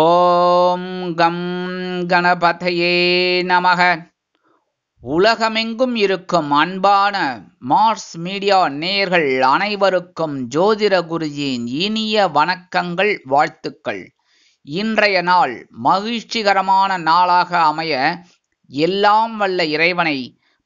ஓம் come கணபதையே நமக. உலகமெங்கும் இருக்கும் அன்பான மார்ஸ் மீடியா நேயர்கள் அனைவருக்கும் ஜோதிட குருஜியின் இனிய வணக்கங்கள், வாழ்த்துக்கள். இன்றைய நாள் மகிழ்ச்சிகரமான நாளாக அமைய எல்லாம் வல்ல இறைவனை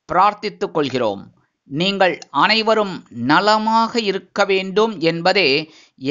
பிரார்த்தித்துக் கொள்கிறோம். நீங்கள் அனைவரும் நலமாக இருக்க வேண்டும் என்பதே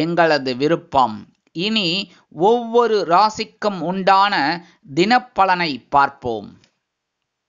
எங்களது விருப்பம். இனி ஒவ்வொரு ராசிக்கும் உண்டான தினப்பலனை பார்ப்போம்.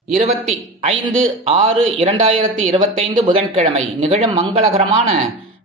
25/6/2025 புதன்கிழமை நிகழும் மங்களகரமான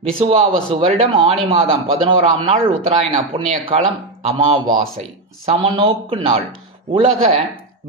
விசுவாவசு வருடம் ஆனி மாதம் 11ஆம் நாள் உத்தராயண புண்ணிய காலம் அமாவாசை சமநோக்கு நாள், உலக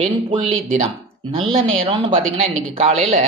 வெண்புள்ளி தினம். நல்ல நேரம்னு பார்த்தீங்கன்னா இன்னைக்கு காலையில்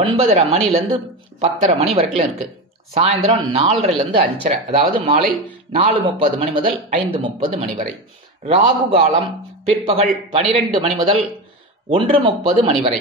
9:30 மணிலேருந்து 10:30 மணி வரைக்கும் இருக்குது. சாயந்தரம் 4:30லேருந்து 5:30, அதாவது மாலை 4:30 மணி முதல் 5:30 மணி வரை. ராகு காலம் பிற்பகல் 12 மணி முதல் 1:30 மணி வரை.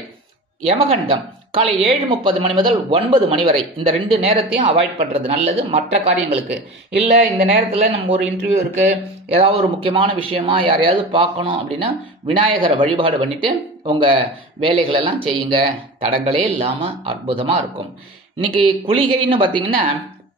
யமகண்டம் காலை 7:30 மணி முதல் 9 மணி வரை. இந்த 2 நேரத்தையும் அவாய்ட் பண்ணுறது நல்லது. மற்ற காரியங்களுக்கு இல்லை, இந்த நேரத்தில் நம்ம ஒரு இன்டர்வியூ இருக்குது, ஏதாவது ஒரு முக்கியமான விஷயமா யாரையாவது பார்க்கணும் அப்படின்னா விநாயகரை வழிபாடு பண்ணிட்டு உங்கள் வேலைகளெல்லாம் செய்யுங்க. தடங்களே இல்லாமல் அற்புதமாக இருக்கும். இன்னைக்கு குளிகைன்னு பார்த்தீங்கன்னா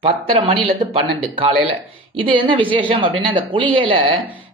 10:30 மணிலேருந்து 12 காலையில். இது என்ன விசேஷம் அப்படின்னா, இந்த குளிகையில்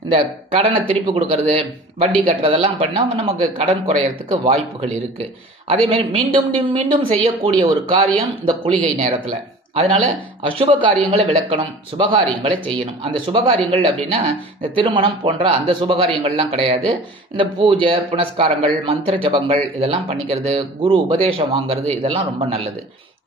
இந்த கடனை திருப்பி கொடுக்கறது, வட்டி கட்டுறதெல்லாம் பண்ணால் நமக்கு கடன் குறையறதுக்கு வாய்ப்புகள் இருக்குது. அதேமாரி மீண்டும் மீண்டும் செய்யக்கூடிய ஒரு காரியம் இந்த குளிகை நேரத்தில். அதனால அசுப காரியங்களை விளக்கணும், சுபகாரியங்களை செய்யணும். அந்த சுபகாரியங்கள் அப்படின்னா இந்த திருமணம் போன்ற அந்த சுபகாரியங்கள்லாம் கிடையாது. இந்த பூஜை புனஸ்காரங்கள், மந்திர ஜபங்கள் இதெல்லாம் பண்ணிக்கிறது, குரு உபதேசம் வாங்கிறது, இதெல்லாம் ரொம்ப நல்லது.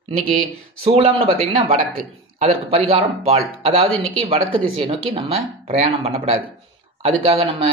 இன்னைக்கு சூளம்னு பார்த்தீங்கன்னா வடக்கு, அதற்கு பரிகாரம் பால். அதாவது இன்னைக்கு வடக்கு திசையை நோக்கி நம்ம பிரயாணம் பண்ணக்கூடாது. அதுக்காக நம்ம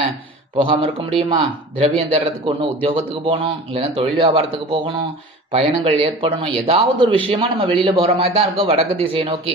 போகாமல் இருக்க முடியுமா? திரவியம் தேடுறதுக்கு ஒன்று உத்தியோகத்துக்கு போகணும், இல்லைன்னா தொழில் வியாபாரத்துக்கு போகணும், பயணங்கள் ஏற்படணும், ஏதாவது ஒரு விஷயமா நம்ம வெளியில் போகிற மாதிரி தான் இருக்கும் வடக்கு திசையை நோக்கி.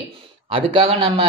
அதுக்காக நம்ம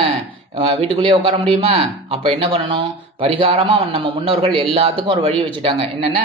வீட்டுக்குள்ளேயே உட்கார முடியுமா? அப்போ என்ன பண்ணணும்? பரிகாரமாக நம்ம முன்னோர்கள் எல்லாத்துக்கும் ஒரு வழி வச்சுட்டாங்க. என்னென்ன,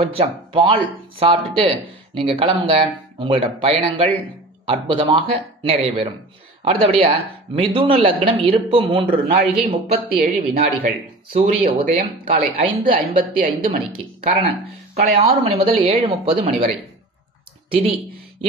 கொஞ்சம் பால் சாப்பிட்டுட்டு நீங்கள் கிளம்புங்க, உங்களோட பயணங்கள் அற்புதமாக நிறைவேறும். அடுத்தபடியா மிதுன லக்னம், இருப்பு 3 நாழிகை 37 வினாடிகள். சூரிய உதயம் காலை 5:55 மணிக்கு. கரணன் காலை 6 மணி முதல் 7:30 மணி வரை. திதி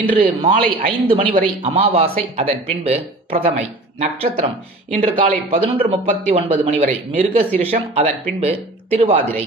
இன்று மாலை 5 மணி வரை அமாவாசை, அதன் பின்பு பிரதமை. நட்சத்திரம் இன்று காலை 11:39 மணி வரை மிருகசிரிஷம், அதன் பின்பு திருவாதிரை.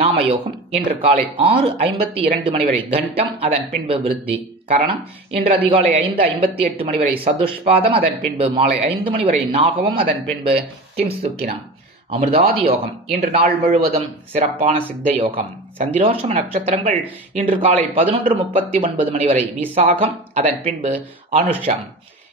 நாமயோகம் இன்று காலை 6:52 மணி வரை கண்டம், அதன் பின்பு விருத்தி. கரணம் இன்று அதிகாலை 5:58 மணி வரை சதுஷ்பாதம், அதன் பின்பு மாலை 5 மணி வரை நாகவம், அதன் பின்பு கிம்சுக்கினம். அமிர்தாதி யோகம் இன்று நாள் முழுவதும் சிறப்பான சித்த யோகம். சந்திரோஷம நட்சத்திரங்கள் இன்று காலை 11:39 மணி வரை விசாகம், அதன் பின்பு அனுஷம்.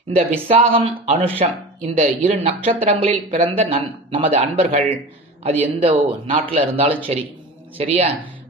இந்த விசாகம் அனுஷம் இந்த 2 நட்சத்திரங்களில் பிறந்த நமது அன்பர்கள், அது எந்த நாட்டில் இருந்தாலும் சரி, சரியா,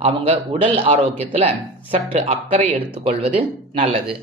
அவங்க உடல் ஆரோக்கியத்தில் சற்று அக்கறை எடுத்துக்கொள்வது நல்லது.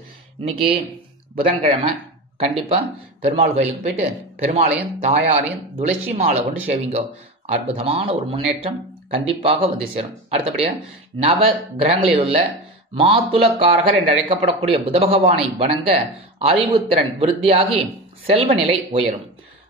இன்னைக்கு புதன்கிழமை கண்டிப்பாக பெருமாள் கோயிலுக்கு போயிட்டு பெருமாளையும் தாயாரையும் துளசி மாலை கொண்டு சேவிங்கோ. அற்புதமான ஒரு முன்னேற்றம் கண்டிப்பாக வந்து சேரும். அடுத்தபடியாக நவ கிரகங்களில் உள்ள மாத்துலக்காரகர் என்று அழைக்கப்படக்கூடிய புத பகவானை வணங்க அறிவுத்திறன் விருத்தியாகி செல்வ நிலை உயரும்.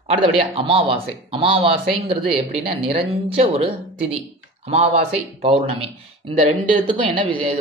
அடுத்தபடியாக அமாவாசை. அமாவாசைங்கிறது எப்படின்னா நிறைஞ்ச ஒரு திதி. அமாவாசை பௌர்ணமி இந்த 2த்துக்கும் என்ன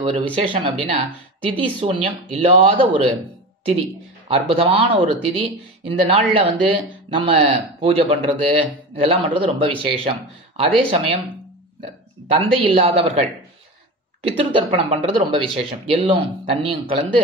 ஒரு விசேஷம் அப்படின்னா, திதி சூன்யம் இல்லாத ஒரு திதி, அற்புதமான ஒரு திதி. இந்த நாளில் வந்து நம்ம பூஜை பண்ணுறது இதெல்லாம் பண்ணுறது ரொம்ப விசேஷம். அதே சமயம் தந்தை இல்லாதவர்கள் பித்ரு தர்ப்பணம் பண்ணுறது ரொம்ப விசேஷம். எள்ளும் தண்ணியும் கலந்து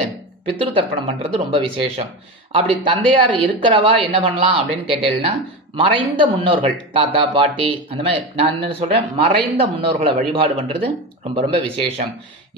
பித்ரு தர்ப்பணம் பண்ணுறது ரொம்ப விசேஷம். அப்படி தந்தையார் இருக்கிறவா என்ன பண்ணலாம் அப்படின்னு கேட்டீங்கன்னா, மறைந்த முன்னோர்கள், தாத்தா பாட்டி, அந்த மாதிரி நான் என்ன சொல்கிறேன், மறைந்த முன்னோர்களை வழிபாடு பண்ணுறது ரொம்ப ரொம்ப விசேஷம்.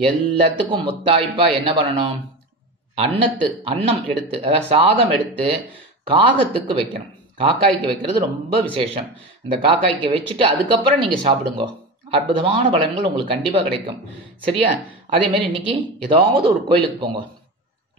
எல்லாத்துக்கும் முத்தாய்ப்பா என்ன பண்ணணும், அன்னம் எடுத்து, அதாவது சாதம் எடுத்து காகத்துக்கு வைக்கணும். காக்காய்க்கு வைக்கிறது ரொம்ப விசேஷம். இந்த காக்காய்க்கு வச்சுட்டு அதுக்கப்புறம் நீங்கள் சாப்பிடுங்க. அற்புதமான பலன்கள் உங்களுக்கு கண்டிப்பாக கிடைக்கும். சரியா? அதேமாரி இன்னைக்கு ஏதாவது ஒரு கோயிலுக்கு போங்க,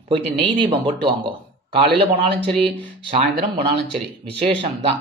போயிட்டு நெய் தீபம் போட்டு வாங்கோ. காலையில் போனாலும் சரி, சாயந்தரம் போனாலும் சரி, விசேஷம்தான்.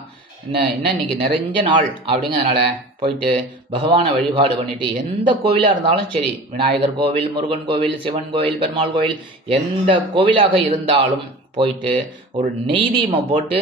என்ன இன்னைக்கு நிறைஞ்ச நாள் அப்படிங்கிறதுனால போயிட்டு பகவானை வழிபாடு பண்ணிட்டு எந்த கோவிலாக இருந்தாலும் சரி, விநாயகர் கோவில், முருகன் கோவில், சிவன் கோவில், பெருமாள் கோவில், எந்த கோவிலாக இருந்தாலும் போயிட்டு ஒரு நெய் தீபம் போட்டு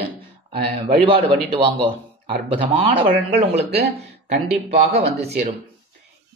வழிபாடு பண்ணிட்டு வாங்கோ. அற்புதமான பலன்கள் உங்களுக்கு கண்டிப்பாக வந்து சேரும்.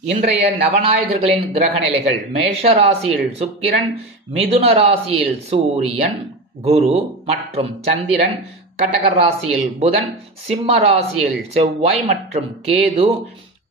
இன்றைய நவநாயகர்களின் கிரக நிலைகள்: மேஷ ராசியில் சுக்கிரன், மிதுன ராசியில் சூரியன், குரு மற்றும் சந்திரன், கடக ராசியில் புதன், சிம்ம ராசியில் செவ்வாய் மற்றும் கேது,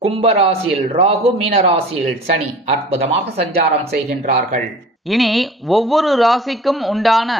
கும்பராசியில் ராகு, மீனராசியில் சனி அற்புதமாக சஞ்சாரம் செய்கின்றார்கள். இனி ஒவ்வொரு ராசிக்கும் உண்டான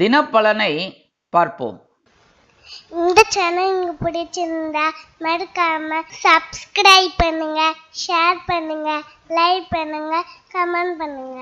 தினப்பலனை பார்ப்போம். இந்த சேனல் உங்களுக்கு பிடிச்சிருந்தா மறக்காம சப்ஸ்கிரைப் பண்ணுங்க, ஷேர் பண்ணுங்க, லைக் பண்ணுங்க, கமெண்ட் பண்ணுங்க.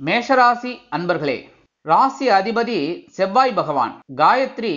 மேஷராசி அன்பர்களே, ராசி அதிபதி செவ்வாய் பகவான். காயத்ரி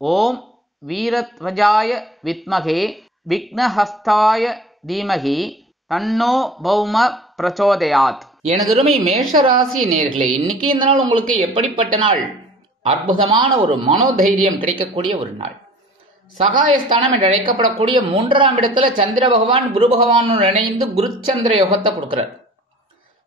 ஓம் வீரத்வஜாய வித்மகே விக்னஹஸ்தாய தீமகி தன்னோ பௌம பிரச்சோதயாத். எனதருமை மேஷராசி நேயர்களே, இன்னைக்கு இந்த நாள் உங்களுக்கு எப்படிப்பட்ட நாள்? அற்புதமான ஒரு மனோதைரியம் கிடைக்கக்கூடிய ஒரு நாள். சகாயஸ்தானம் என்று அழைக்கப்படக்கூடிய 3ஆம் இடத்துல சந்திர பகவான் குரு பகவானுடன் இணைந்து குருச்சந்திர யோகத்தை கொடுக்கிறார்.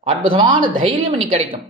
அற்புதமான தைரியம் இன்னைக்கு கிடைக்கும்.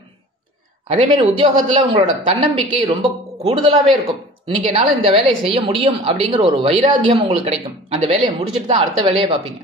அதே மாதிரி உத்தியோகத்துல உங்களோட தன்னம்பிக்கை ரொம்ப கூடுதலாகவே இருக்கும். இன்னைக்கு என்னால் இந்த வேலையை செய்ய முடியும் அப்படிங்கிற ஒரு வைராக்கியம் உங்களுக்கு கிடைக்கும். அந்த வேலையை முடிச்சுட்டு தான் அடுத்த வேலையை பார்ப்பீங்க.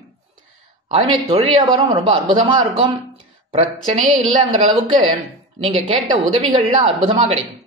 அதேமாதிரி தொழில் வியாபாரம் ரொம்ப அற்புதமா இருக்கும். பிரச்சனையே இல்லைங்கிற அளவுக்கு நீங்க கேட்ட உதவிகள்லாம் அற்புதமா கிடைக்கும்.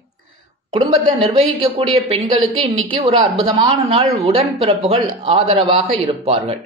குடும்பத்தை நிர்வகிக்கக்கூடிய பெண்களுக்கு இன்னைக்கு ஒரு அற்புதமான நாள். உடன்பிறப்புகள் ஆதரவாக இருப்பார்கள்.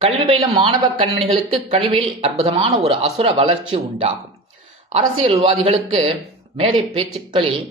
கல்வி பயிலும் மாணவ கண்மணிகளுக்கு கல்வியில் அற்புதமான ஒரு அசுர வளர்ச்சி உண்டாகும். அரசியல்வாதிகளுக்கு மேடை பேச்சுக்களில்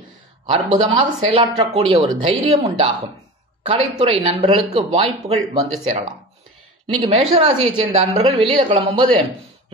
அற்புதமாக செயலாற்றக்கூடிய ஒரு தைரியம் உண்டாகும். கலைத்துறை நண்பர்களுக்கு வாய்ப்புகள் வந்து சேரலாம். இன்னைக்கு மேஷராசியை சேர்ந்த அன்பர்கள் வெளியில கிளம்பும்போது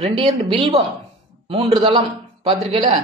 2 வில்வம் 3 தளம் பார்த்திருக்கீங்களா,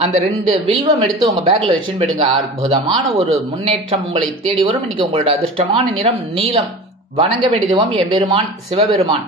அந்த 2 வில்வம் எடுத்து உங்க பேக்ல வச்சுன்னு போயிடுங்க. அற்புதமான ஒரு முன்னேற்றம் உங்களை தேடி வரும். இன்னைக்கு உங்களோட அதிர்ஷ்டமான நிறம் நீலம். வணங்க வேண்டியதும் எம்பெருமான் சிவபெருமான்.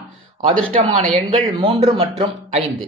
அதிர்ஷ்டமான எண்கள் 3 மற்றும் 5.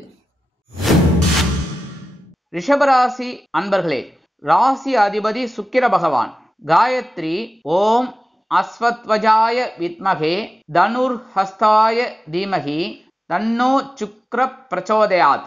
ரிஷபராசி அன்பர்களே, ராசி அதிபதி சுக்கிர பகவான். காயத்ரி ஓம் அஸ்வத்வஜாய வித்மகே தனுர் ஹஸ்தாய தீமகி தன்னோ சுக்ர பிரச்சோதயாத்.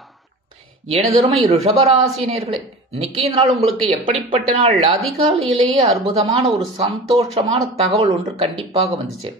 எனதருமை ரிஷபராசினியர்களே, இன்னைக்கு நாள் உங்களுக்கு எப்படிப்பட்ட நாள்? அதிகாலையிலேயே அற்புதமான ஒரு சந்தோஷமான தகவல் ஒன்று கண்டிப்பாக வந்துச்சு.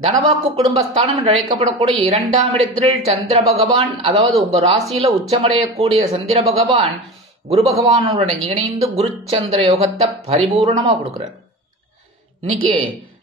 தனவாக்கு குடும்பஸ்தானம் என்று அழைக்கப்படக்கூடிய 2ஆம் இடத்தில் சந்திர பகவான், அதாவது உங்க ராசியில உச்சமடையக்கூடிய சந்திர பகவான் குரு பகவானுடன் இணைந்து குருச்சந்திர யோகத்தை பரிபூர்ணமா கொடுக்கிறார். இன்னைக்கு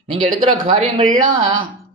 நீங்க எடுக்கிற காரியங்கள்லாம்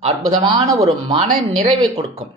அற்புதமான ஒரு மன நிறைவை கொடுக்கும்.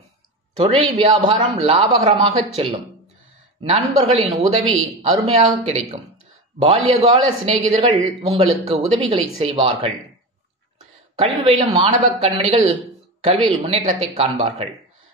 தொழில் வியாபாரம் லாபகரமாக செல்லும். நண்பர்களின் உதவி அருமையாக கிடைக்கும். பால்யகால சிநேகிதர்கள் உங்களுக்கு உதவிகளை செய்வார்கள். கல்வி பயிலும் மாணவ கண்மணிகள் கல்வியில் முன்னேற்றத்தை காண்பார்கள்.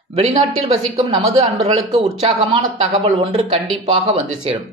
வெளிநாட்டில் வசிக்கும் நமது அன்பர்களுக்கு உற்சாகமான தகவல் ஒன்று கண்டிப்பாக வந்து சேரும்.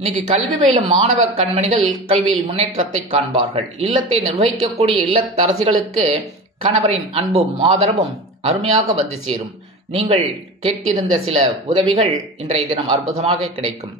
இன்னைக்கு கல்வி பயிலும் மாணவ கண்மணிகள் கல்வியில் முன்னேற்றத்தை காண்பார்கள். இல்லத்தை நிர்வகிக்கக்கூடிய இல்லத்தரசிகளுக்கு கணவரின் அன்பும் ஆதரவும் அருமையாக வந்து சேரும். நீங்கள் கேட்டிருந்த சில உதவிகள் இன்றைய தினம் அற்புதமாக கிடைக்கும்.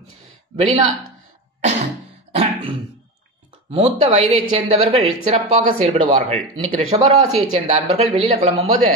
மூத்த வயதைச் சேர்ந்தவர்கள் சிறப்பாக செயல்படுவார்கள். இன்னைக்கு ரிஷபராசியை சேர்ந்த அன்பர்கள் வெளியில கிளம்பும்போது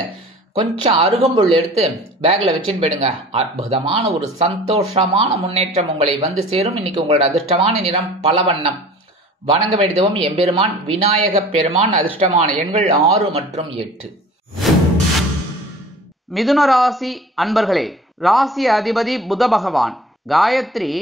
கொஞ்சம் அருகம்புல் எடுத்து பேக்ல வச்சுன்னு போயிடுங்க. அற்புதமான ஒரு சந்தோஷமான முன்னேற்றம் உங்களை வந்து சேரும். இன்னைக்கு உங்களோட அதிர்ஷ்டமான நிறம் பலவண்ணம். வணங்க வேண்டியதும் எம்பெருமான் விநாயக பெருமான். அதிர்ஷ்டமான எண்கள் 6 மற்றும் 8. மிதுன ராசி அன்பர்களே, ராசி அதிபதி புத பகவான். காயத்ரி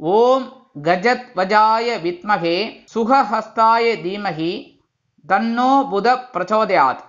ஓம் கஜத் வஜாய வித்மகே சுகஹஸ்தாய தீமகி தன்னோ புத பிரச்சோதயாத்.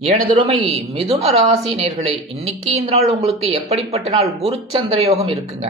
எனதுருமை மிதுன ராசி நேர்களே, இன்னைக்கு இந்த நாள் உங்களுக்கு எப்படிப்பட்ட நாள்? குருச்சந்திர யோகம் இருக்குங்க.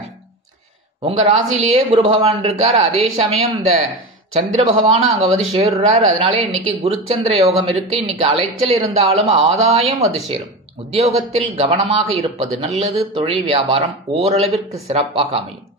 உங்க ராசியிலேயே குரு பகவான் இருக்கார். அதே சமயம் இந்த சந்திர பகவானும் அங்க வந்து சேருறார். அதனாலே இன்னைக்கு குருச்சந்திர யோகம் இருக்கு. இன்னைக்கு அலைச்சல் இருந்தாலும் ஆதாயம் அது சேரும். உத்தியோகத்தில் கவனமாக இருப்பது நல்லது. தொழில் வியாபாரம் ஓரளவிற்கு சிறப்பாக அமையும்.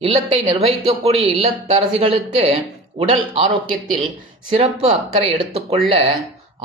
இல்லத்தை நிர்வகிக்கக்கூடிய இல்லத்தரசிகளுக்கு உடல் ஆரோக்கியத்தில் சிறப்பு அக்கறை எடுத்துக்கொள்ள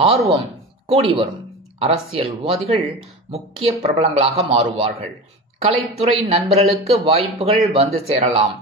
ஆர்வம் கூடி வரும். அரசியல்வாதிகள் முக்கிய பிரபலங்களாக மாறுவார்கள். கலைத்துறை நண்பர்களுக்கு வாய்ப்புகள் வந்து சேரலாம்.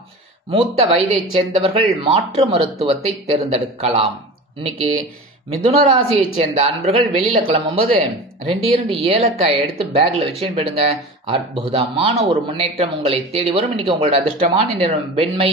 மூத்த வயதைச் சேர்ந்தவர்கள் மாற்று மருத்துவத்தை தேர்ந்தெடுக்கலாம். இன்னைக்கு மிதுன ராசியைச் சேர்ந்த அன்பர்கள் வெளியில கிளம்பும்போது 2 ஏலக்காய் எடுத்து பேக்ல வச்சுன்னு போயிடுங்க. அற்புதமான ஒரு முன்னேற்றம் உங்களை தேடி வரும். இன்னைக்கு உங்களோட அதிர்ஷ்டமான நிறம் வெண்மை.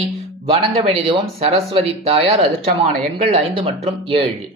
வணங்க வேண்டிய தெய்வம் சரஸ்வதி தாயார். அதிர்ஷ்டமான எண்கள் 5 மற்றும் 7.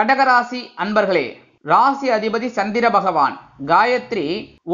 கடகராசி அன்பர்களே, ராசி அதிபதி சந்திர பகவான். காயத்ரி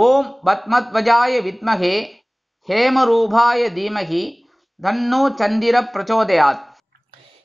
ஓம் பத்மத்வஜாய வித்மகே ஹேமரூபாய தீமகி தன்னோ சந்திர பிரச்சோதயாத்.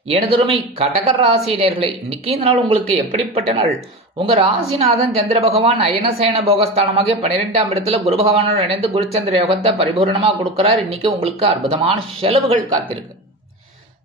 எனதுரிமை கடக ராசியினர்களே, இன்னைக்கு இந்த நாள் உங்களுக்கு எப்படிப்பட்ட நாள்? உங்க ராசிநாதன் சந்திர பகவான் அயனசேன போகஸ்தானமாக 12ஆம் இடத்துல குரு பகவானோடு இணைந்து குருச்சந்திர யோகத்தை பரிபூர்ணமா கொடுக்கிறார். இன்னைக்கு உங்களுக்கு அற்புதமான செலவுகள் காத்திருக்கு.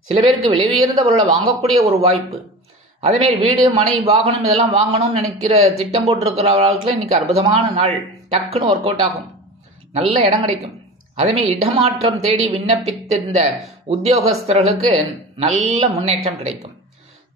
சில பேருக்கு விலை உயர்ந்த பொருளை வாங்கக்கூடிய ஒரு வாய்ப்பு. அதேமாதிரி வீடு மனை வாகனம் இதெல்லாம் வாங்கணும்னு நினைக்கிற திட்டம் போட்டிருக்கிறவர்களுக்கு இன்னைக்கு அற்புதமான நாள். டக்குன்னு ஒர்க் அவுட் ஆகும். நல்ல இடம் கிடைக்கும். அதேமாதிரி இடமாற்றம் தேடி விண்ணப்பித்திருந்த உத்தியோகஸ்தர்களுக்கு நல்ல முன்னேற்றம் கிடைக்கும்.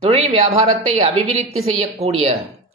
தொழில் வியாபாரத்தை அபிவிருத்தி செய்யக்கூடிய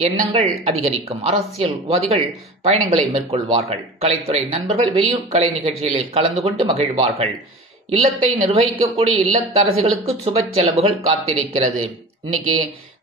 எண்ணங்கள் அதிகரிக்கும். அரசியல்வாதிகள் பயணங்களை மேற்கொள்வார்கள். கலைத்துறை நண்பர்கள் வெளியூர் கலை நிகழ்ச்சிகளில் கலந்து கொண்டு மகிழ்வார்கள். இல்லத்தை நிர்வகிக்கக்கூடிய இல்லத்தரசிகளுக்கு சுப செலவுகள் காத்திருக்கிறது. இன்னைக்கு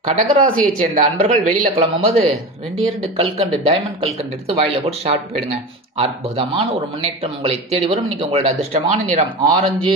கடகராசியை சேர்ந்த அன்பர்கள் வெளியில கிளம்பும்போது 2 கல்கண்டு டைமண்ட் கல்கண்டு எடுத்து வாயில போட்டு ஷார்ட் போயிடுங்க. அற்புதமான ஒரு முன்னேற்றம் உங்களை தேடி வரும். இன்னைக்கு உங்களோட அதிர்ஷ்டமான நிறம் ஆரஞ்சு.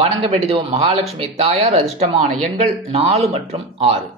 வணங்க வேண்டிய தெய்வம் மகாலட்சுமி தாயார். அதிர்ஷ்டமான எண்கள் 4 மற்றும் 6.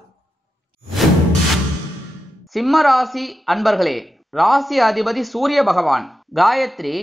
சிம்ம ராசி அன்பர்களே, ராசி அதிபதி சூரிய பகவான். காயத்ரி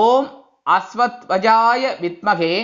ஓம் அஸ்வத்வஜாய வித்மகே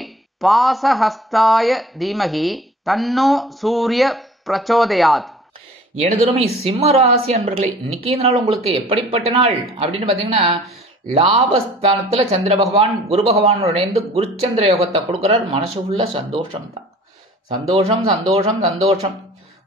பாசஹஸ்தாய தீமகி தன்னோ சூரிய பிரச்சோதயாத். எனதுரிமை சிம்ம ராசி அன்பர்களே, இன்னைக்கு இந்த நாள் உங்களுக்கு எப்படிப்பட்ட நாள் அப்படின்னு பாத்தீங்கன்னா, லாபஸ்தானத்துல சந்திர பகவான் குரு பகவான் இணைந்து குருச்சந்திர யோகத்தை கொடுக்கிறார். மனசு உள்ள சந்தோஷம் தான். சந்தோஷம் சந்தோஷம் சந்தோஷம்.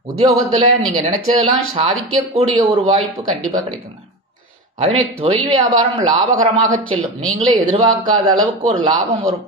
உத்தியோகத்துல நீங்க நினைச்சதெல்லாம் சாதிக்கக்கூடிய ஒரு வாய்ப்பு கண்டிப்பா கிடைக்குங்க. அதே தொழில் வியாபாரம் லாபகரமாக செல்லும். நீங்களே எதிர்பார்க்காத அளவுக்கு ஒரு லாபம் வரும்.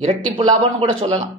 இரட்டிப்பு லாபம்னு கூட சொல்லலாம்.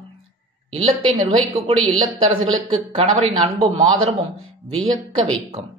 இல்லத்தை நிர்வகிக்கக்கூடிய இல்லத்தரசுகளுக்கு கணவரின் அன்பும் ஆதரவும் வியக்க வைக்கும்.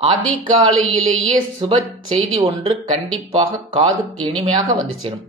அதிகாலையிலேயே சுப செய்தி ஒன்று கண்டிப்பாக காதுக்கு இனிமையாக வந்து சேரும்.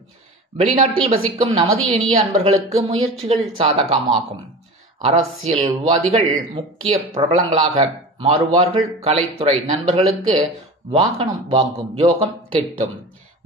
வெளிநாட்டில் வசிக்கும் நமது இனிய அன்பர்களுக்கு முயற்சிகள் சாதகமாகும். அரசியல்வாதிகள் முக்கிய பிரபலங்களாக மாறுவார்கள். கலைத்துறை நண்பர்களுக்கு வாகனம் வாங்கும் யோகம் கிட்டும்.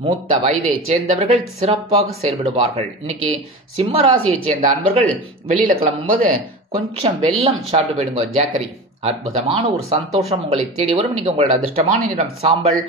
மூத்த வயதை சேர்ந்தவர்கள் சிறப்பாக செயல்படுவார்கள். இன்னைக்கு சிம்ம ராசியை சேர்ந்த அன்பர்கள் வெளியில கிளம்பும்போது கொஞ்சம் வெள்ளம் சாப்பிட்டு போயிடுங்க. ஜாக்கரி. அற்புதமான ஒரு சந்தோஷம் உங்களை தேடி வரும். இன்னைக்கு உங்களோட அதிர்ஷ்டமான நிறம் சாம்பல்.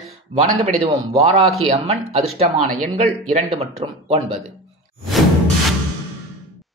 வணங்க வேண்டிய தெய்வம் வாராகி அம்மன். அதிர்ஷ்டமான எண்கள் 2 மற்றும் 9.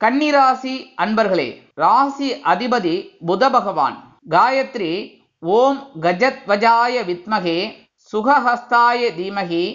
கன்னிராசி அன்பர்களே, ராசி அதிபதி புத பகவான். காயத்ரி ஓம் கஜத்வஜாய வித்மகே சுகஹஸ்தாய தீமகி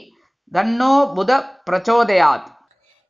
தன்னோ புத பிரச்சோதயாத்.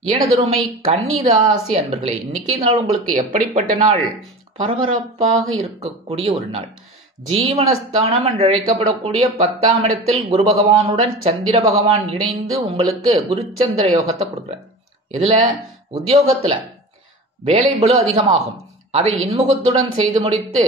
எனதுரிமை கன்னிராசி அன்பர்களே, இன்னைக்கு நாள் உங்களுக்கு எப்படிப்பட்ட நாள்? பரபரப்பாக இருக்கக்கூடிய ஒரு நாள். ஜீவனஸ்தானம் என்று அழைக்கப்படக்கூடிய 10ஆம் இடத்தில் குரு பகவானுடன் சந்திர பகவான் இணைந்து உங்களுக்கு குருச்சந்திர யோகத்தை கொடுக்குறார். இதுல உத்தியோகத்துல வேலை பளு அதிகமாகும். அதை இன்முகத்துடன் செய்து முடித்து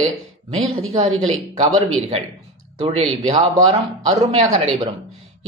மேல் அதிகாரிகளை கவர்வீர்கள். தொழில் வியாபாரம் அருமையாக நடைபெறும்.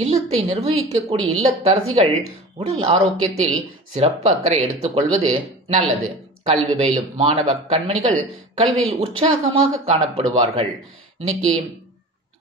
இல்லத்தை நிர்வகிக்கக்கூடிய இல்லத்தரசிகள் உடல் ஆரோக்கியத்தில் சிறப்பு அக்கறை எடுத்துக்கொள்வது நல்லது. கல்வி பயிலும் மாணவ கண்மணிகள் கல்வியில் உற்சாகமாக காணப்படுவார்கள். இன்னைக்கு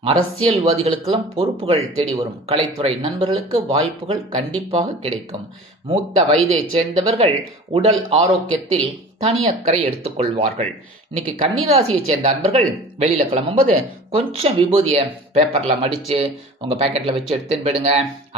அரசியல்வாதிகளுக்கெல்லாம் பொறுப்புகள் தேடி வரும். கலைத்துறை நண்பர்களுக்கு வாய்ப்புகள் கண்டிப்பாக கிடைக்கும். மூத்த வயதை சேர்ந்தவர்கள் உடல் ஆரோக்கியத்தில் தனி அக்கறை எடுத்துக்கொள்வார்கள். இன்னைக்கு கன்னிராசியை சேர்ந்த அன்பர்கள் வெளியில கிளம்பும்போது கொஞ்சம் விபூதிய பேப்பர்ல மடிச்சு உங்க பேக்கெட்ல வச்சு எடுத்துன்னு போயிடுங்க.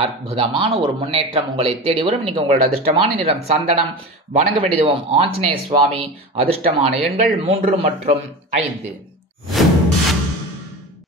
அற்புதமான ஒரு முன்னேற்றம் உங்களை தேடி வரும். இன்னைக்கு உங்களோட அதிர்ஷ்டமான நிறம் சந்தனம். வணங்க வேண்டிய தெய்வம் ஆஞ்சநேய சுவாமி. அதிர்ஷ்டமான எண்கள் 3 மற்றும் 5.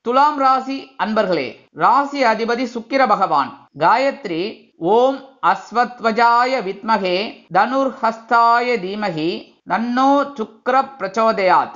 துலாம் ராசி அன்பர்களே, ராசி அதிபதி சுக்கிர பகவான். காயத்ரி ஓம் அஸ்வத்வஜாய வித்மகே தனுர்ஹஸ்தாய தீமகி தன்னோ சுக்கிர பிரச்சோதயாத்.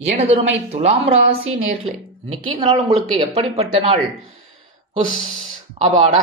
எனதுரிமை துலாம் ராசி நேர்களே, இன்னைக்கு இந்த நாள் உங்களுக்கு எப்படிப்பட்ட நாள்? அபாடா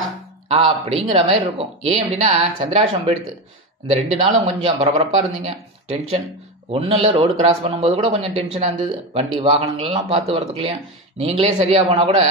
அப்படிங்கிற மாதிரி இருக்கும். ஏன் அப்படின்னா சந்திராஷ்டம் போயிடுது. இந்த 2 நாளும் கொஞ்சம் பரபரப்பா இருந்தீங்க. டென்ஷன். ஒன்றும் இல்லை, ரோடு கிராஸ் பண்ணும்போது கூட கொஞ்சம் டென்ஷனாக இருந்தது. வண்டி வாகனங்கள்லாம் பார்த்து வரதுக்குள்ளேயும் நீங்களே சரியாக போனால் கூட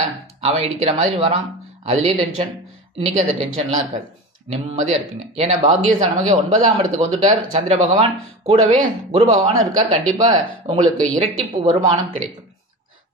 அவன் இடிக்கிற மாதிரி வரான். அதுலேயே டென்ஷன். இன்றைக்கி அந்த டென்ஷன்லாம் இருக்காது. நிம்மதியாக இருப்பீங்க. ஏன்னா பாக்கியஸ்தானமாக 9ஆம் இடத்துக்கு வந்துட்டார் சந்திர பகவான், கூடவே குரு பகவானும் இருக்கார். கண்டிப்பாக உங்களுக்கு இரட்டிப்பு வருமானம் கிடைக்கும்.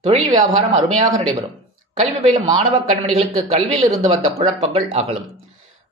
தொழில் வியாபாரம் அருமையாக நடைபெறும். கல்வி பயிலும் மாணவ கண்மணிகளுக்கு கல்வியில் இருந்து வந்த குழப்பங்கள் அகலும்.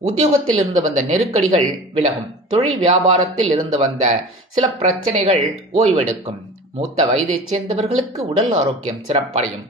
உத்தியோகத்தில் இருந்து வந்த நெருக்கடிகள் விலகும். தொழில் வியாபாரத்தில் இருந்து வந்த சில பிரச்சனைகள் ஓய்வெடுக்கும். மூத்த வயதைச் சேர்ந்தவர்களுக்கு உடல் ஆரோக்கியம் சிறப்படையும்.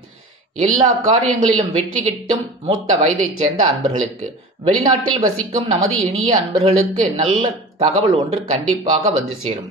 எல்லா காரியங்களிலும் வெற்றி கிட்டும். மூத்த வயதைச் சேர்ந்த அன்பர்களுக்கு, வெளிநாட்டில் வசிக்கும் நமது இனிய அன்பர்களுக்கு நல்ல தகவல் ஒன்று கண்டிப்பாக வந்து சேரும்.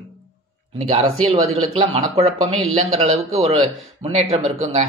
இன்னைக்கு அரசியல்வாதிகளுக்கெல்லாம் மனக்குழப்பமே இல்லைங்கிற அளவுக்கு ஒரு முன்னேற்றம் இருக்குங்க.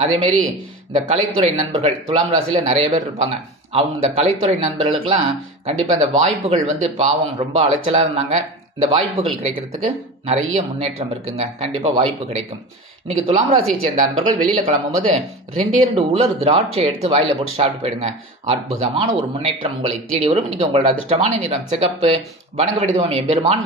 அதேமாரி இந்த கலைத்துறை நண்பர்கள் துலாம் ராசியில் நிறைய பேர் இருப்பாங்க. அவங்க இந்த கலைத்துறை நண்பர்களுக்கெல்லாம் கண்டிப்பாக இந்த வாய்ப்புகள் வந்து பாவம் ரொம்ப அலைச்சலாக இருந்தாங்க. இந்த வாய்ப்புகள் கிடைக்கிறதுக்கு நிறைய முன்னேற்றம் இருக்குங்க. கண்டிப்பாக வாய்ப்பு கிடைக்கும். இன்னைக்கு துலாம் ராசியை சேர்ந்த நண்பர்கள் வெளியில் கிளம்பும்போது 2 உலர் திராட்சை எடுத்து வாயில போட்டு சாப்பிட்டு போயிடுங்க. அற்புதமான ஒரு முன்னேற்றம் உங்களை தேடி வரும். இன்னைக்கு உங்களோட அதிர்ஷ்டமான நிறம் சிகப்பு. வணங்க வேண்டியது எம்பெருமான்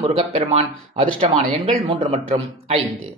முருகப்பெருமான். அதிர்ஷ்டமான எண்கள் 3 மற்றும் 5.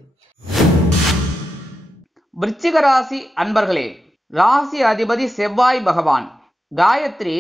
விருச்சிக ராசி அன்பர்களே, ராசி அதிபதி செவ்வாய் பகவான். காயத்ரி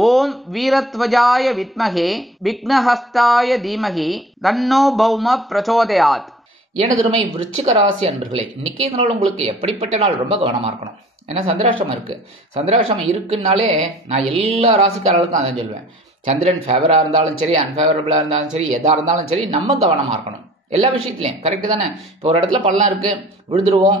ஓம் வீரத்வஜாய வித்மகே விக்னஹஸ்தாய தீமகி தன்னோ பௌம பிரச்சோதயாத். எனதுமை விருச்சிக ராசி அன்பர்களே, இன்னைக்கு நாள் உங்களுக்கு எப்படிப்பட்ட நாள்? ரொம்ப கவனமா இருக்கணும். ஏன்னா சந்திராஷ்டமம் இருக்கு. சந்திராஷ்டமம் இருக்குன்னாலே நான் எல்லா ராசிக்காரர்களுக்கும் அதான் சொல்லுவேன். சந்திரன் ஃபேவரா இருந்தாலும் சரி, அன்ஃபேவரபிளா இருந்தாலும் சரி, எதா இருந்தாலும் சரி, நம்ம கவனமா இருக்கணும் எல்லா விஷயத்துலையும். கரெக்டு தானே? இப்போ ஒரு இடத்துல பள்ளம் இருக்கு, விழுந்துருவோம்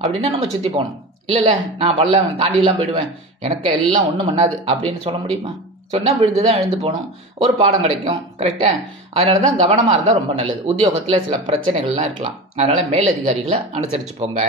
அப்படின்னா நம்ம சுற்றி போகணும். இல்லை நான் பள்ளம் தாண்டிலாம் போயிடுவேன், எனக்கு எல்லாம் ஒன்றும் பண்ணாது அப்படின்னு சொல்ல முடியுமா? சொன்னால் விழுந்து தான் எழுந்து போகணும். ஒரு பாடம் கிடைக்கும். கரெக்டாக? அதனால தான் கவனமாக இருந்தால் ரொம்ப நல்லது. உத்தியோகத்தில் சில பிரச்சனைகள்லாம் இருக்கலாம், அதனால் மேலதிகாரிகளை அனுசரித்து போங்க.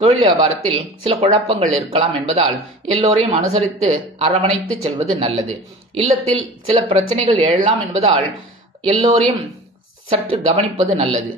தொழில் வியாபாரத்தில் சில குழப்பங்கள் இருக்கலாம் என்பதால் எல்லோரையும் அனுசரித்து அரவணைத்து செல்வது நல்லது. இல்லத்தில் சில பிரச்சனைகள் எழலாம் என்பதால் எல்லோரையும் சற்று கவனிப்பது நல்லது.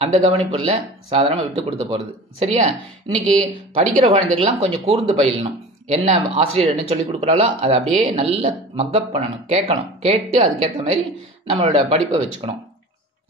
அந்த கவனிப்பு இல்லை, சாதாரணமாக விட்டு கொடுத்து போகிறது. சரியா? இன்னைக்கு படிக்கிற குழந்தைகள்லாம் கொஞ்சம் கூர்ந்து பயிலணும். என்ன ஆசிரியர் என்ன சொல்லி கொடுக்குறாலோ அதை அப்படியே நல்லா மக்கப் பண்ணணும், கேட்கணும். கேட்டு அதுக்கேற்ற மாதிரி நம்மளோட படிப்பை வச்சுக்கணும்.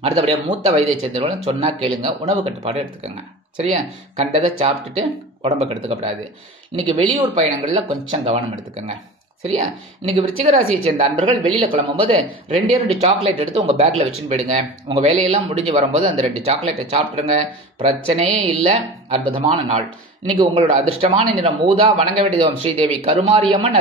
அடுத்தபடியாக மூத்த வயதை சேர்ந்தவர்களும் சொன்னால் கேளுங்க. உணவு கட்டுப்பாடு எடுத்துக்கோங்க. சரியா? கண்டதை சாப்பிட்டுட்டு உடம்பை கெடுத்துக்கப்படாது. இன்னைக்கு வெளியூர் பயணங்களில் கொஞ்சம் கவனம் எடுத்துக்கோங்க. சரியா? இன்னைக்கு விருச்சிக ராசியை சேர்ந்த அன்பர்கள் வெளியில கிளம்பும்போது 2 சாக்லேட் எடுத்து உங்க பேக்ல வச்சுன்னு போயிடுங்க. உங்க வேலையெல்லாம் முடிஞ்சு வரும்போது அந்த 2 சாக்லேட்டை சாப்பிட்டுருங்க. பிரச்சனையே இல்லை. அற்புதமான நாள். இன்னைக்கு உங்களோட அதிர்ஷ்டமான நிறம் ஊதா. வணங்க வேண்டியது ஸ்ரீதேவி கருமாரியம்மன்.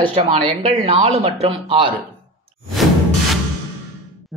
அதிர்ஷ்டமான எண்கள் 4 மற்றும் 6.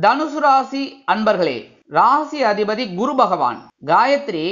தனுசு ராசி அன்பர்களே, ராசி அதிபதி குரு பகவான். காயத்ரி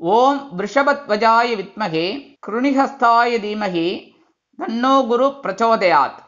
ஓம் ரிஷபத்வஜாய வித்மகே கிருணிஹஸ்தாய தீமகி தன்னோ குரு பிரச்சோதயாத்.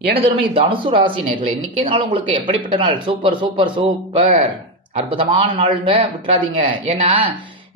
எனதுமை தனுசு ராசி நேயர்களே, இன்னைக்கு நாள் உங்களுக்கு எப்படிப்பட்ட நாள்? Super super super. அற்புதமான நாளுங்க, விட்டுறாதீங்க. ஏன்னா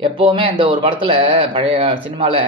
எப்போவுமே அந்த ஒரு படத்தில் பழைய சினிமாவில்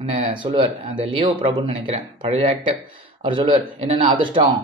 என்ன சொல்லுவார், அந்த லியோ பிரபுன்னு நினைக்கிறேன், பழைய ஆக்டர். அவர் சொல்லுவார் என்னென்ன, அதிர்ஷ்டம்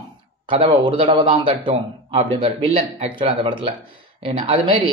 கதவை ஒரு தடவை தான் தட்டும் அப்படிம்பார். வில்லன் ஆக்சுவலாக அந்த படத்தில். ஏன்னா அதுமாரி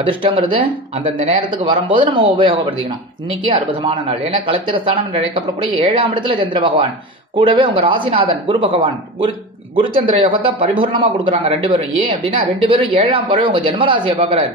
அதிர்ஷ்டங்கிறது அந்தந்த நேரத்துக்கு வரும்போது நம்ம உபயோகப்படுத்திக்கணும். இன்னைக்கு அற்புதமான நாள். ஏன்னா கலத்திரஸ்தானம் என்று அழைக்கப்படக்கூடிய 7ஆம் இடத்துல சந்திர பகவான், கூடவே உங்க ராசிநாதன் குரு பகவான் குருச்சந்திர யோகத்தை பரிபூர்ணமா கொடுக்குறாங்க 2 பேரும். ஏன் அப்படின்னா 2 பேரும் 7ஆம் பறவை உங்க ஜென்மராசியை பார்க்குறாரு.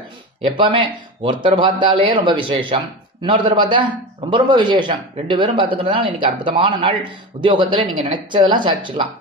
எப்பவுமே ஒருத்தர் பார்த்தாலே ரொம்ப விசேஷம், இன்னொருத்தர் பார்த்தா ரொம்ப ரொம்ப விசேஷம். 2 பேரும் பார்த்துக்கிறதுனால இன்னைக்கு அற்புதமான நாள். உத்தியோகத்தில் நீங்க நினைச்சதெல்லாம் சாதிச்சுக்கலாம்.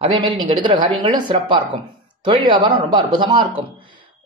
அதேமாரி நீங்க எடுக்கிற காரியங்களும் சிறப்பாக இருக்கும். தொழில் வியாபாரம் ரொம்ப அற்புதமாக இருக்கும்.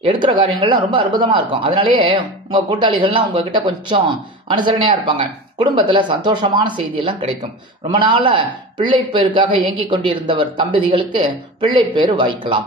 எடுக்கிற காரியங்கள்லாம் ரொம்ப அற்புதமாக இருக்கும். அதனாலேயே உங்கள் கூட்டாளிகள்லாம் உங்ககிட்ட கொஞ்சம் அனுசரணையாக இருப்பாங்க. குடும்பத்தில் சந்தோஷமான செய்தியெல்லாம் கிடைக்கும். ரொம்ப நாளாக பிள்ளை பேருக்காக இயங்கிக் கொண்டிருந்தவர் தம்பதிகளுக்கு பிள்ளை பேரு வாய்க்கலாம்.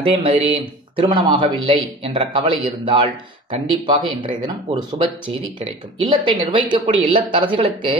அதே மாதிரி திருமணமாகவில்லை என்ற கவலை இருந்தால் கண்டிப்பாக இன்றைய தினம் ஒரு சுப செய்தி கிடைக்கும். இல்லத்தை நிர்வகிக்கக்கூடிய இல்லத்தரசிகளுக்கு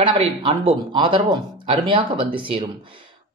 கணவரின் அன்பும் ஆதரவும் அருமையாக வந்து சேரும்.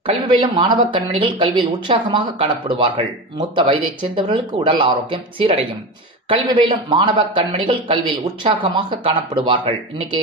கல்வி பயிலும் மாணவ கண்மணிகள் கல்வியில் உற்சாகமாக காணப்படுவார்கள். மூத்த வயதைச் சேர்ந்தவர்களுக்கு உடல் ஆரோக்கியம் சீரடையும். கல்வி பயிலும் மாணவ கண்மணிகள் கல்வியில் உற்சாகமாக காணப்படுவார்கள். இன்னைக்கு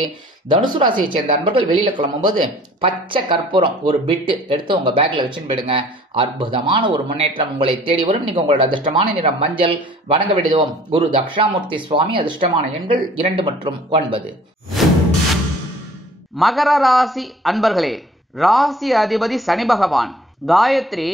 தனுசு ராசியை சேர்ந்த அன்பர்கள் வெளியில கிளம்பும்போது பச்சை கற்பூரம் ஒரு பிட்டு எடுத்து உங்க பேக்ல வச்சுன்னு போயிடுங்க. அற்புதமான ஒரு முன்னேற்றம் உங்களை தேடி வரும். இன்னைக்கு உங்களோட அதிர்ஷ்டமான நிறம் மஞ்சள். வணங்க வேண்டியது குரு தக்ஷாமூர்த்தி சுவாமி. அதிர்ஷ்டமான எண்கள் 2 மற்றும் 9. மகர ராசி அன்பர்களே, ராசி அதிபதி சனி பகவான். காயத்ரி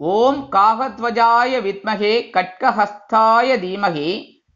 ஓம் காகத்வஜாய வித்மகே கட்கஹஸ்தாய தீமகி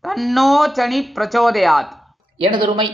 தன்னோ சனி பிரச்சோதயாத். எனதுருமை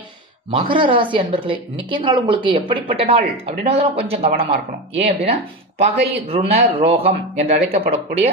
மகர ராசி அன்பர்களே, இன்னைக்கு நாள் உங்களுக்கு எப்படிப்பட்ட நாள் அப்படின்றதெல்லாம் கொஞ்சம் கவனமா இருக்கணும். ஏன் அப்படின்னா பகை ருண ரோகம் என்று அழைக்கப்படக்கூடிய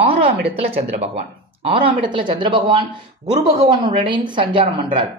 6ஆம் இடத்துல சந்திர பகவான், 6ஆம் இடத்துல சந்திர பகவான் குரு பகவானுடன் இணைந்து சஞ்சாரம் பண்றார்.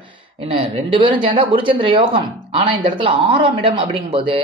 என்ன 2 பேரும் சேர்ந்தா குருச்சந்திர யோகம். ஆனா இந்த இடத்துல 6ஆம் இடம் அப்படிங்கும்போது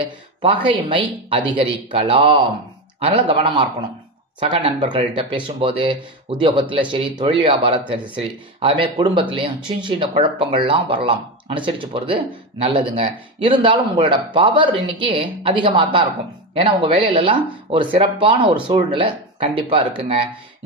பகைமை அதிகரிக்கலாம். அதனால கவனமா இருக்கணும். சக நண்பர்கள்ட்ட பேசும்போது, உத்தியோகத்துல சரி, தொழில் வியாபாரத்துல சரி, அதுமாதிரி குடும்பத்திலையும் சின்ன சின்ன குழப்பங்கள்லாம் வரலாம். அனுசரிச்சு போறது நல்லதுங்க. இருந்தாலும் உங்களோட பவர் இன்னைக்கு அதிகமாக தான் இருக்கும். ஏன்னா உங்க வேலையிலெல்லாம் ஒரு சிறப்பான ஒரு சூழ்நிலை கண்டிப்பா இருக்குங்க.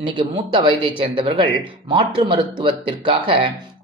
இன்னைக்கு மூத்த வயதை சேர்ந்தவர்கள் மாற்று மருத்துவத்திற்காக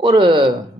ஒரு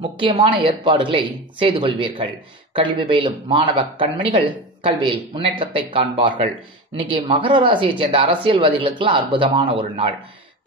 முக்கியமான ஏற்பாடுகளை செய்து கொள்வீர்கள். கல்வி பயிலும் மாணவ கண்மணிகள் கல்வியில் முன்னேற்றத்தை காண்பார்கள். இன்னைக்கு மகர ராசியை சேர்ந்த அரசியல்வாதிகளுக்கெல்லாம் அற்புதமான ஒரு நாள்.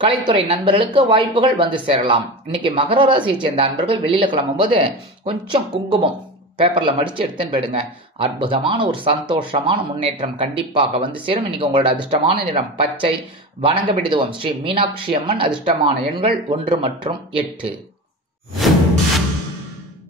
கலைத்துறை நண்பர்களுக்கு வாய்ப்புகள் வந்து சேரலாம். இன்னைக்கு மகர ராசியை சேர்ந்த நண்பர்கள் வெளியில கிளம்பும் போது கொஞ்சம் குங்குமம் பேப்பர்ல மடிச்சு எடுத்துன்னு போயிடுங்க. அற்புதமான ஒரு சந்தோஷமான முன்னேற்றம் கண்டிப்பாக வந்து சேரும். இன்னைக்கு உங்களோட அதிர்ஷ்டமான நிறம் பச்சை. வணங்க விடுதுவோம் ஸ்ரீ மீனாட்சி அம்மன். அதிர்ஷ்டமான எண்கள் 1 மற்றும் 8.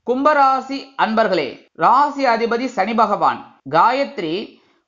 கும்பராசி அன்பர்களே, ராசி அதிபதி சனி பகவான். காயத்ரி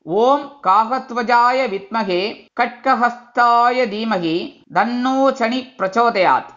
ஓம் காகத்வஜாய வித்மகே கட்கஹஸ்தாய தீமகி தன்னோ சனி பிரச்சோதயாத்.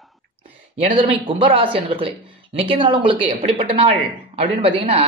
எனதருமை கும்பராசி அன்பர்களே, இன்னைக்கு நாள் உங்களுக்கு எப்படிப்பட்ட நாள் அப்படின்னு பாத்தீங்கன்னா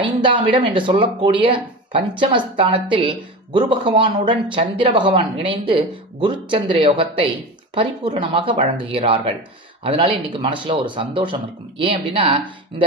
5ஆம் இடம் என்று சொல்லக்கூடிய பஞ்சமஸ்தானத்தில் குரு பகவானுடன் சந்திர பகவான் இணைந்து குருச்சந்திர யோகத்தை பரிபூர்ணமாக வழங்குகிறார்கள். அதனால இன்னைக்கு மனசுல ஒரு சந்தோஷம் இருக்கும். ஏன் அப்படின்னா இந்த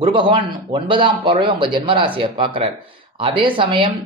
குரு பகவான் 9ஆம் பார்வையை உங்க ஜென்மராசியை பார்க்கிறார். அதே சமயம்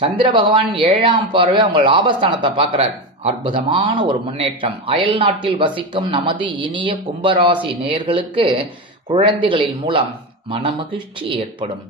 சந்திர பகவான் 7ஆம் பார்வையை உங்க லாபஸ்தானத்தை பார்க்கிறார். அற்புதமான ஒரு முன்னேற்றம். அயல் நாட்டில் வசிக்கும் நமது இனிய கும்பராசி நேயர்களுக்கு குழந்தைகளின் மூலம் மனமகிழ்ச்சி ஏற்படும்.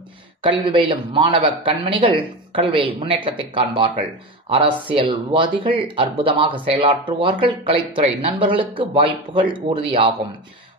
கல்வி பயிலும் மாணவ கண்மணிகள் கல்வியில் முன்னேற்றத்தை காண்பார்கள். அரசியல்வாதிகள் அற்புதமாக செயலாற்றுவார்கள். கலைத்துறை நண்பர்களுக்கு வாய்ப்புகள் உறுதியாகும்.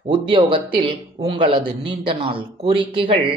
உத்தியோகத்தில் உங்களது நீண்ட நாள் கோரிக்கைகள்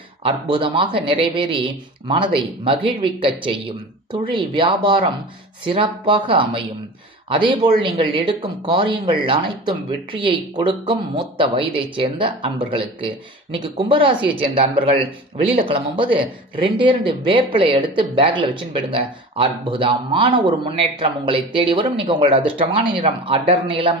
அற்புதமாக நிறைவேறி மனதை மகிழ்விக்க செய்யும். தொழில் வியாபாரம் சிறப்பாக அமையும். அதேபோல் நீங்கள் எடுக்கும் காரியங்கள் அனைத்தும் வெற்றியை கொடுக்கும். மூத்த வயதை சேர்ந்த அன்பர்களுக்கு இன்னைக்கு கும்பராசியை சேர்ந்த அன்பர்கள் வெளியில கிளம்பும்போது 2 வேப்பிலை எடுத்து பேக்ல வச்சுன்னு போயிடுங்க. அற்புதமான ஒரு முன்னேற்றம் உங்களை தேடி வரும். இன்னைக்கு உங்களோட அதிர்ஷ்டமான நிறம் அடர் நீலம்.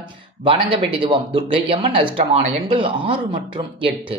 வணங்க வேண்டியதுவோம் துர்க்கையம்மன். அதிர்ஷ்டமான எண்கள் 6 மற்றும் 8.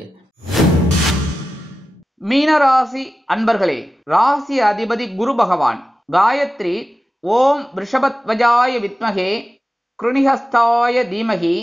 மீனராசி அன்பர்களே, ராசி அதிபதி குரு பகவான். காயத்ரி ஓம் ரிஷபத்வஜாய வித்மகே கிருணிஹஸ்தாய தீமகி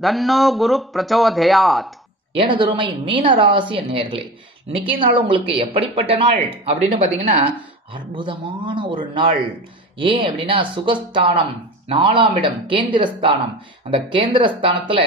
தன்னோ குரு பிரச்சோதயாத். எனதொருமை மீனராசி நேயர்களே, இன்னைக்கு நாள் உங்களுக்கு எப்படிப்பட்ட நாள் அப்படின்னு பாத்தீங்கன்னா அற்புதமான ஒரு நாள். ஏன் அப்படின்னா சுகஸ்தானம் 4ஆம் இடம் கேந்திரஸ்தானம். அந்த கேந்திரஸ்தானத்துல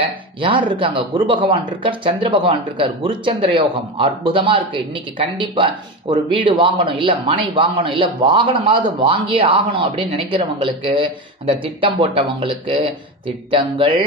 யார் இருக்காங்க? குரு பகவான் இருக்கார், சந்திர பகவான் இருக்கார். குருச்சந்திர யோகம் அற்புதமா இருக்கு. இன்னைக்கு கண்டிப்பா ஒரு வீடு வாங்கணும், இல்ல மனை வாங்கணும், இல்ல வாகனமாவது வாங்கியே ஆகணும் அப்படின்னு நினைக்கிறவங்களுக்கு, அந்த திட்டம் போட்டவங்களுக்கு திட்டங்கள்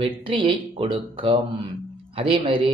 வெற்றியை கொடுக்கும். அதே மாதிரி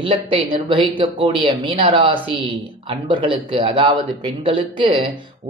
இல்லத்தை நிர்வகிக்கக்கூடிய மீனராசி அன்பர்களுக்கு, அதாவது பெண்களுக்கு,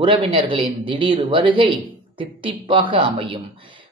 உறவினர்களின் திடீர் வருகை தித்திப்பாக அமையும்.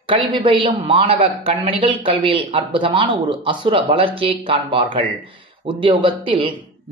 கல்வி பயிலும் மாணவ கண்மணிகள் கல்வியில் அற்புதமான ஒரு அசுர வளர்ச்சியை காண்பார்கள். உத்தியோகத்தில்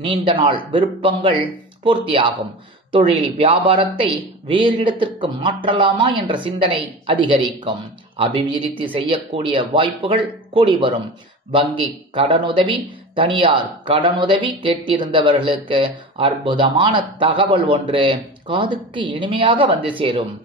நீண்ட நாள் விருப்பங்கள் பூர்த்தியாகும். தொழில் வியாபாரத்தை வேறு இடத்திற்கு மாற்றலாமா என்ற சிந்தனை அதிகரிக்கும். அபிவிருத்தி செய்யக்கூடிய வாய்ப்புகள் கூடி வரும். வங்கி கடனுதவி, தனியார் கடனுதவி கேட்டிருந்தவர்களுக்கு அற்புதமான தகவல் ஒன்று காதுக்கு இனிமையாக வந்து சேரும்.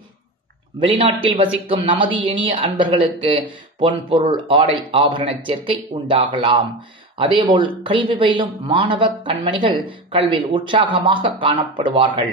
வெளிநாட்டில் வசிக்கும் நமது இனிய அன்பர்களுக்கு பொன் பொருள் ஆடை ஆபரண சேர்க்கை உண்டாகலாம். அதேபோல் கல்வி பயிலும் மாணவ கண்மணிகள் கல்வியில் உற்சாகமாக காணப்படுவார்கள்.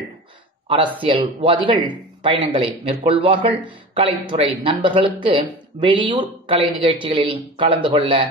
அரசியல்வாதிகள் பயணங்களை மேற்கொள்வார்கள். கலைத்துறை நண்பர்களுக்கு வெளியூர் கலை நிகழ்ச்சிகளில் கலந்து கொள்ள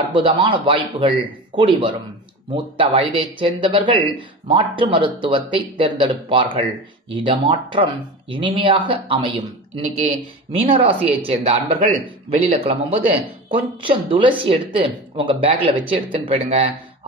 அற்புதமான வாய்ப்புகள் கூடி வரும். மூத்த வயதை சேர்ந்தவர்கள் மாற்று மருத்துவத்தை தேர்ந்தெடுப்பார்கள். இடமாற்றம் இனிமையாக அமையும். இன்னைக்கு மீனராசியை சேர்ந்த அன்பர்கள் வெளியில கிளம்பும்போது கொஞ்சம் துளசி எடுத்து உங்க பேக்ல வச்சு எடுத்துன்னு போயிடுங்க.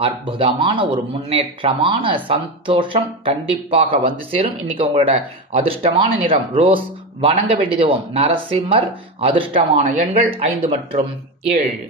அற்புதமான ஒரு முன்னேற்றமான சந்தோஷம் கண்டிப்பாக வந்து சேரும். இன்னைக்கு உங்களோட அதிர்ஷ்டமான நிறம் ரோஸ். வணங்க வேண்டியதுவோம் நரசிம்மர். அதிர்ஷ்டமான எண்கள் 5 மற்றும் 7.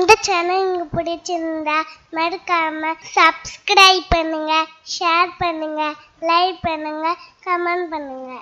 இந்த சேனல் உங்களுக்கு பிடிச்சிருந்தா மறக்காம சப்ஸ்கிரைப் பண்ணுங்க, ஷேர் பண்ணுங்க, லைக் பண்ணுங்க, கமெண்ட் பண்ணுங்க.